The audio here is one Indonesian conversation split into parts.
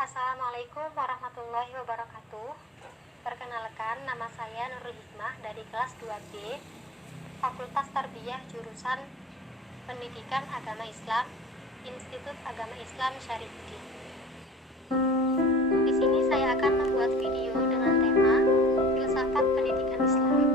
Assalamualaikum warahmatullahi wabarakatuh. Perkenalkan, nama saya Nurul Hikmah dari kelas 2B, Fakultas Tarbiyah jurusan Pendidikan Agama Islam, Institut Agama Islam Syarifuddin. Di sini saya akan membuat video dengan tema Filsafat Pendidikan Islam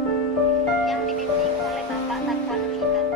yang dibimbing oleh Bapak Taqwa Nur Hibad.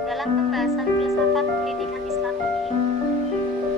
Dalam pembahasan filsafat pendidikan Islam ini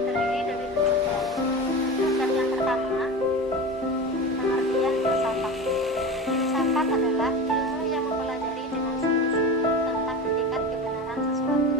terdiri dari 7 bab. Bab yang pertama, pengertian filsafat. Filsafat adalah ilmu yang mempelajari dengan sungguh-sungguh tentang hakikat kebenaran sesuatu.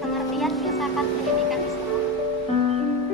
Pengertian filsafat pendidikan Islam.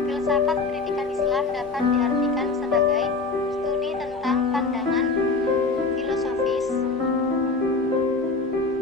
Filsafat pendidikan Islam dapat diartikan sebagai studi tentang pandangan filosofis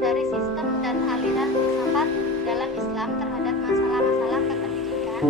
dari sistem dan aliran filsafat dalam Islam terhadap masalah-masalah kependidikan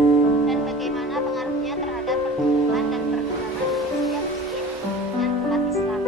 dan bagaimana pengaruhnya terhadap pertumbuhan dan perkembangan manusia muslim dan umat Islam.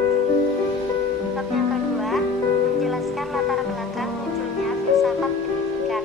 Bab yang kedua, menjelaskan latar belakang munculnya filsafat pendidikan.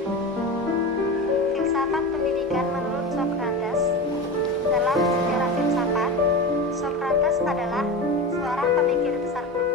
Filsafat pendidikan menurut Socrates. Dalam sejarah filsafat, Socrates adalah seorang pemikir besar kuno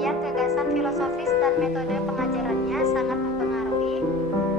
yang gagasan filosofis dan metode pengajarannya sangat mempengaruhi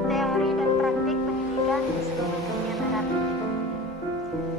teori dan praktik pendidikan di seluruh dunia barat.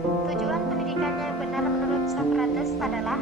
Tujuan pendidikan yang benar menurut Socrates adalah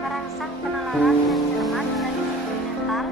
merangsang penalaran yang cermat dan disiplin mental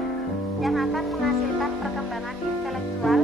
yang akan menghasilkan perkembangan intelektual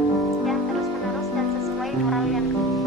yang terus-menerus dan sesuai moral yang tinggi.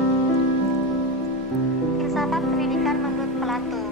Filsafat pendidikan menurut Plato.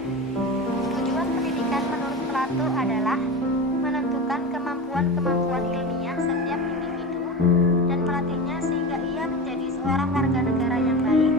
Tujuan pendidikan menurut Plato adalah menentukan kemampuan-kemampuan ilmiah setiap individu dan melatihnya sehingga ia menjadi seorang warga negara yang baik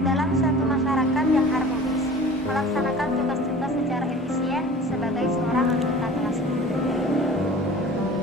dalam suatu masyarakat yang harmonis, melaksanakan tugas-tugas secara efisien sebagai seorang anggota kelas.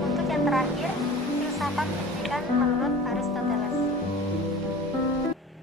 Untuk yang terakhir, filsafat pendidikan menurut Aristoteles.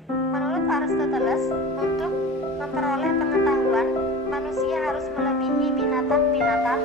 Menurut Aristoteles, untuk memperoleh pengetahuan, manusia harus melebihi binatang-binatang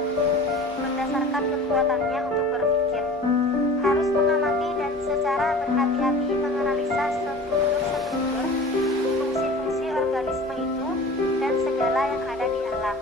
berdasarkan kekuatannya untuk berpikir, harus mengamati dan secara berhati-hati menganalisa struktur-struktur, fungsi-fungsi organisme itu, dan segala yang ada di alam.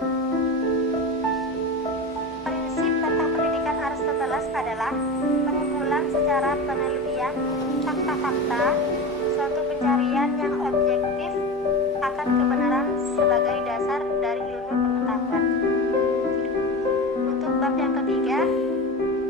Prinsip tentang pendidikan Aristoteles adalah pengumpulan secara penelitian fakta-fakta, suatu pencarian yang objektif akan kebenaran sebagai dasar dari ilmu pengetahuan. Untuk bab yang ketiga,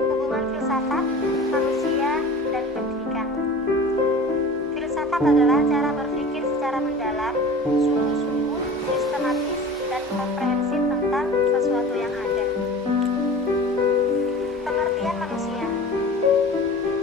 hubungan filsafat, manusia, dan pendidikan. Filsafat adalah cara berpikir secara mendalam, sungguh-sungguh, sistematis, dan komprehensif tentang sesuatu yang ada. Pengertian manusia.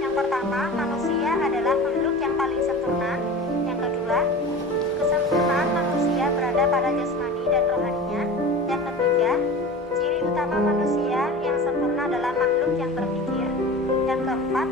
Yang pertama, manusia adalah makhluk yang paling sempurna. Yang kedua, kesempurnaan manusia berada pada jasmani dan rohaninya. Yang ketiga, ciri utama manusia yang sempurna adalah makhluk yang berpikir. Yang keempat,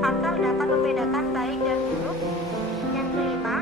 akal dapat membedakan baik dan buruk. Yang kelima,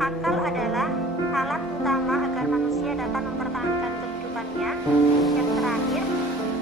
akal adalah alat utama agar manusia dapat mempertahankan kehidupannya. Yang terakhir,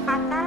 akal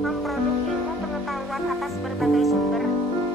memproduk ilmu pengetahuan atas berbagai sumber,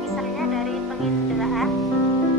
misalnya dari penginderaan,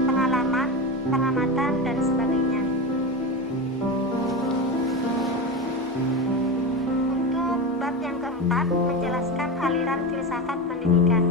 pengalaman, pengamatan, dan sebagainya. Untuk bab yang keempat, menjelaskan aliran filsafat pendidikan.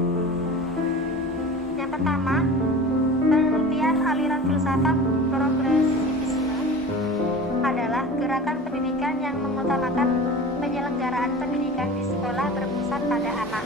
Yang pertama, pengertian aliran filsafat progresivisme adalah gerakan pendidikan yang mengutamakan penyelenggaraan pendidikan di sekolah berpusat pada anak.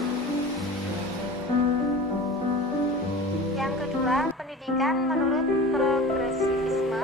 Yang kedua, pendidikan menurut progresivisme.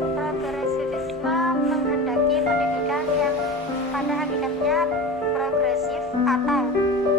Progresivisme menghendaki pendidikan yang pada hakikatnya progresif atau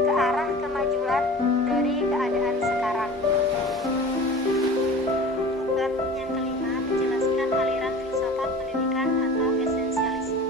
ke arah kemajuan dari keadaan sekarang. Bab yang kelima, menjelaskan aliran filsafat pendidikan atau esensialisme.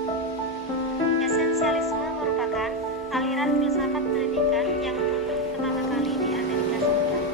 Esensialisme merupakan aliran filsafat pendidikan yang tumbuh pertama kali di Amerika Serikat,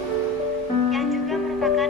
yang juga merupakan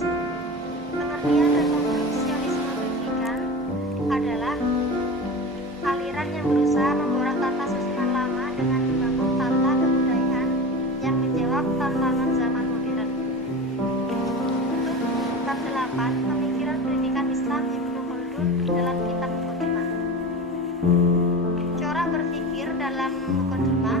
dalam mukadimah,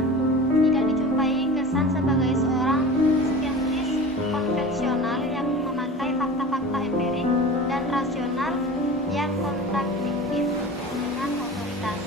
tidak dijumpai kesan sebagai seorang psikiatris konvensional yang memakai fakta-fakta empirik dan rasional yang kontradiktif dengan otoritas.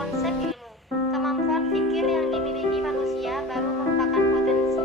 Konsep ilmu, kemampuan pikir yang dimiliki manusia baru merupakan potensi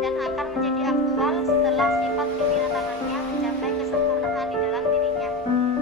dan akan menjadi aktual setelah sifat kebinatangannya mencapai kesempurnaan di dalam dirinya,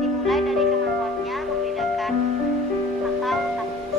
dimulai dari kemampuannya membedakan atau taktis.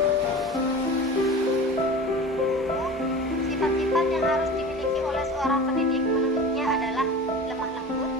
Sifat-sifat yang harus dimiliki oleh seorang pendidik menurutnya adalah lemah lembut,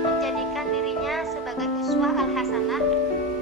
menjadikan dirinya sebagai uswah al-hasanah,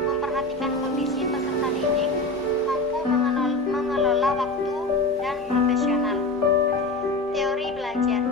memperhatikan kondisi peserta didik, mampu mengelola waktu, dan profesional. Teori belajar.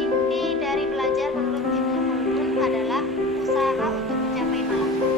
Inti dari belajar menurut Ibnu Khaldun adalah usaha untuk mencapai malakut.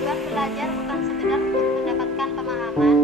Tujuan belajar bukan sekedar untuk mendapatkan pemahaman,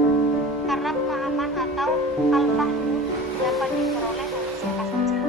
karena pemahaman atau al-fahmu dapat diperoleh oleh siapa saja.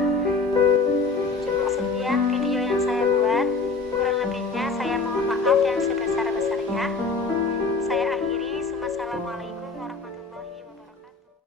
Cukup sekian video yang saya buat. Kurang lebihnya saya mohon maaf yang sebesar-besarnya. Saya akhiri. Wassalamualaikum.